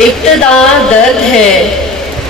इब्तिदा दर्द है,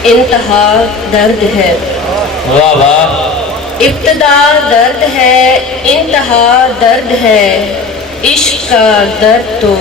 इंतहा दर्द है। वाह वाह। इब्तिदा दर्द है, इंतहा दर्द है। इश्क का दर्द तो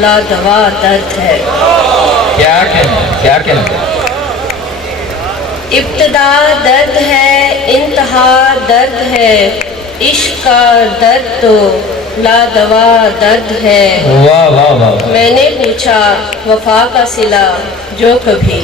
लादवा दर्द है। क्या कहना। इब्तिदा दर्द है, इंतहा दर्द है। इश्क का दर्द तो लादवा दर्द है। वाह वाह वाह। मैंने पूछा वफा का सिला जो कभी,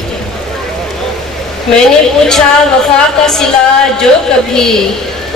मैंने पूछा वफा का सिला जो कभी,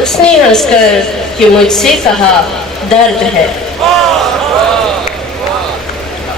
उसने हंसकर कि मुझसे कहा दर्द है।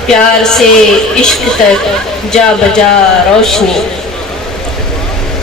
प्यार से इश्क तक जा बजा रोशनी,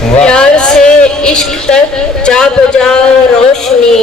प्यार से इश्क तक जा बजा रोशनी।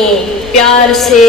प्यार से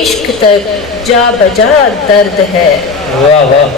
इश्क तक जा बजा दर्द है। वाह वाह।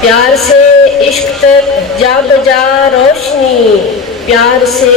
प्यार से इश्क तक जा बजा रोशनी। प्यार से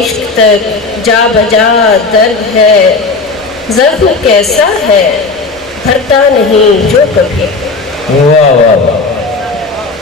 इश्क तक जा बजा दर्द है। ज़ख्म कैसा है भरता नहीं जो कभी। वाह वाह वाह।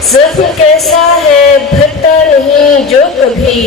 ज़ख्म कैसा है भरता नहीं जो कभी।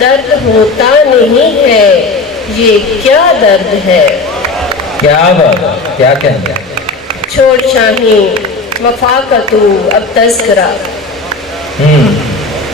दर्द होता नहीं है ये क्या दर्द है। क्या बात, क्या कहना। छोड़ शाही वफा का तू अब तज़किरा।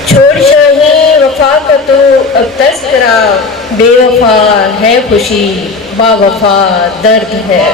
छोड़ शाही वफा का तू अब तज़किरा। बेवफा है खुशी बावफा दर्द है।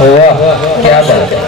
वाह क्या बात है।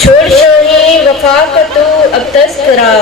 छोड़ शाही वफा का तू अब तज़किरा।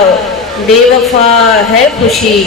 बेवफा है खुशी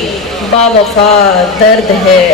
बावफा दर्द है।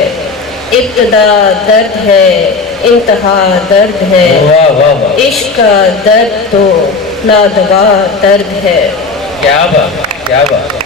इब्तिदा दर्द है, इंतहा दर्द है। वाह वाह वाह। इश्क का दर्द तो लादवा दर्द है। क्या बात, क्या बात।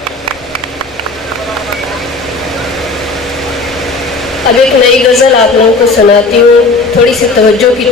अब एक नई गज़ल आप लोगों को सुनाती हूँ, थोड़ी सी तवज्जो की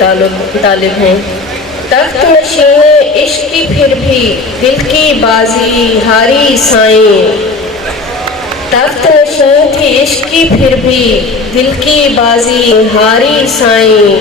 तालिब हैं। तख्त नशीने इश्क की फिर भी दिल की बाजी हारी साईं। तख्त नशीन थी इश्क की फिर भी दिल की बाजी हारी साईं।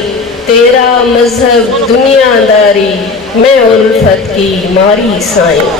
तेरा मजहब दुनियादारी मैं उल्फत की मारी साईं।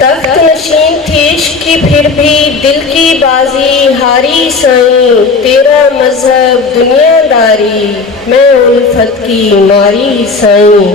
तख्त नशीन थी इश्क की फिर भी दिल की बाजी हारी साईं। तेरा मजहब दुनियादारी मैं उल्फत की मारी साईं।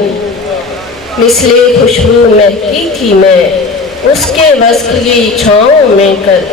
मिसले खुशबू महकी थी मैं उसके वस्ल की छाँव में कल।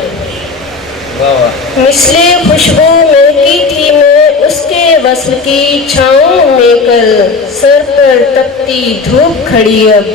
मिसले खुशबू महकी थी मैं उसके वस्ल की छाँव में कल। सर पर तपती धूप खड़ी अब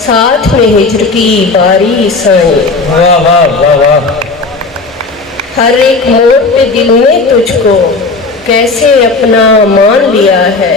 साथ में हिजर की बारी साईं। वाह वाह वाह वाह। हर एक मोड़ पे दिल ने तुझको कैसे अपना मान लिया है।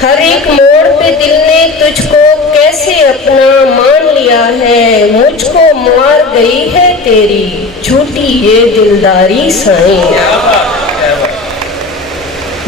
हर एक मोड़ पे दिल ने तुझको कैसे अपना मान लिया है। मुझको मार गई है तेरी झूठी ये दिलदारी साईं।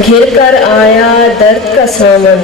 घिर कर आया दर्द का सामन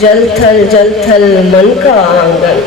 जल थल मन का आंगन।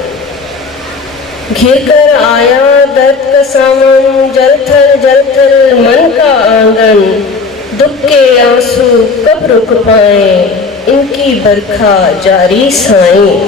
घिर कर आया दर्द का सामन जल थल मन का आंगन। दुख के आंसू कब रुक पाए इनकी बरखा जारी साईं।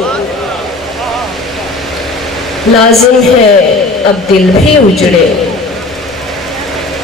लाजिम है अब दिल भी उजड़े,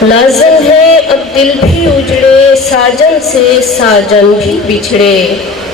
लाजिम है अब दिल भी उजड़े। साजन से साजन भी बिछड़े।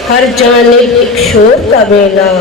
हर जानिब एक शोर का मेला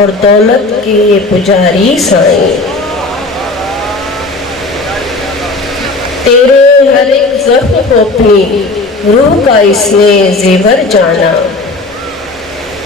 और दौलत के पुजारी साईं। तेरे हर एक ज़ख्म को अपनी रूह का इसने जेवर जाना।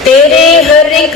तेरे हर एक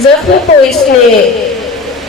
ज़ख्म को इसने,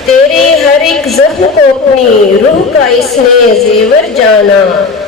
तेरे हर एक ज़ख्म को अपनी रूह का इसने जेवर जाना।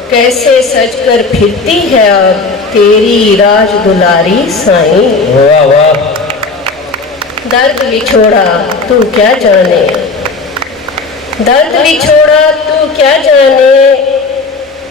कैसे सज कर फिरती है अब तेरी राज दुलारी साईं। वाह वाह। दर्द बिछोड़ा तू क्या जाने, दर्द बिछोड़ा तू क्या जाने।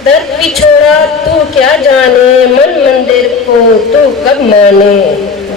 दर्द बिछोड़ा तू क्या जाने मन मंदिर को तू कब माने।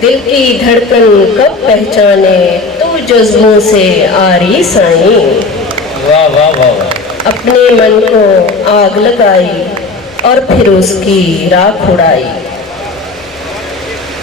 दिल की धड़कन कब पहचाने तू जज्बों से आरी साईं। वाह वाह वाह वाह। अपने मन को आग लगाई और फिर उसकी राख उड़ाई।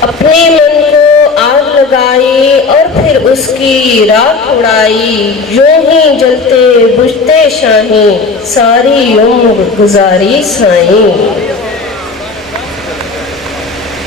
अपने मन को आग लगाई और फिर उसकी राख उड़ाई। यूं ही जलते बुझते शाहीं सारी उम्र गुजारी साईं।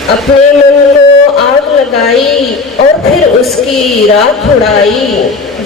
अपने मन को आग लगाई और फिर उसकी राख उड़ाई।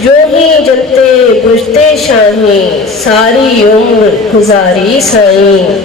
यूं ही जलते बुझते शाहीं सारी उम्र गुजारी साईं।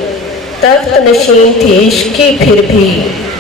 तख्त नशीं थी इश्क की फिर भी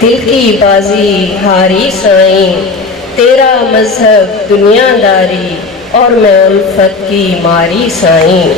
दिल की बाजी हारी साईं। तेरा मजहब दुनियादारी और मैं उल्फत की मारी साईं।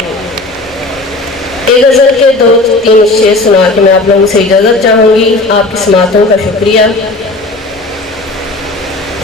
एक गज़ल के 2-3 शेर सुना के मैं आप लोगों से इजाज़त चाहूँगी। आपकी समातों का शुक्रिया।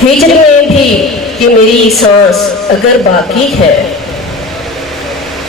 हिजर में भी ये मेरी सांस अगर बाकी है,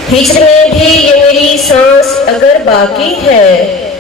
हिजर में भी ये मेरी सांस अगर बाकी है,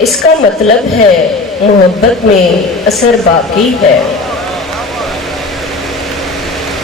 इसका मतलब है मोहब्बत में असर बाकी है।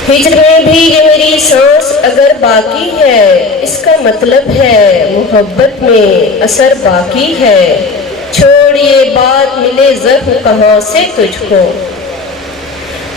हिजर में भी ये मेरी सांस अगर बाकी है, इसका मतलब है मोहब्बत में असर बाकी है। छोड़ ये बात मिले ज़ख्म कहाँ से तुझको,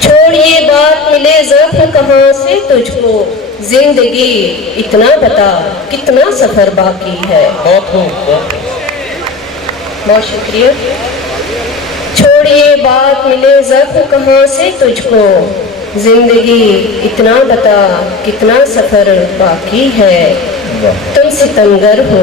छोड़ ये बात मिले ज़ख्म कहाँ से तुझको। जिंदगी इतना बता कितना सफर बाकी है। बहुत शुक्रिया। छोड़ ये बात मिले ज़ख्म कहाँ से तुझको। जिंदगी इतना बता कितना सफर बाकी है। तुम सितमगर हो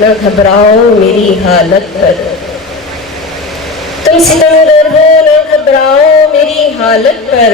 न घबराओ मेरी हालत पर, तुम सितमगर हो न घबराओ मेरी हालत पर।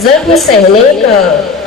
ज़ख्म सहने का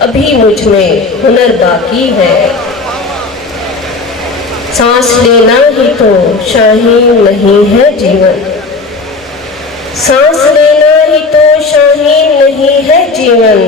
अभी मुझ में हुनर बाकी है। सांस लेना ही तो शाहीन नहीं है जीवन, सांस लेना ही तो शाहीन नहीं है जीवन।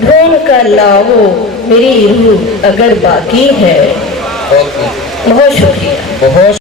ढूंढ कर लाओ मेरी रूह अगर बाकी है। बहुत शुक्रिया। बहुत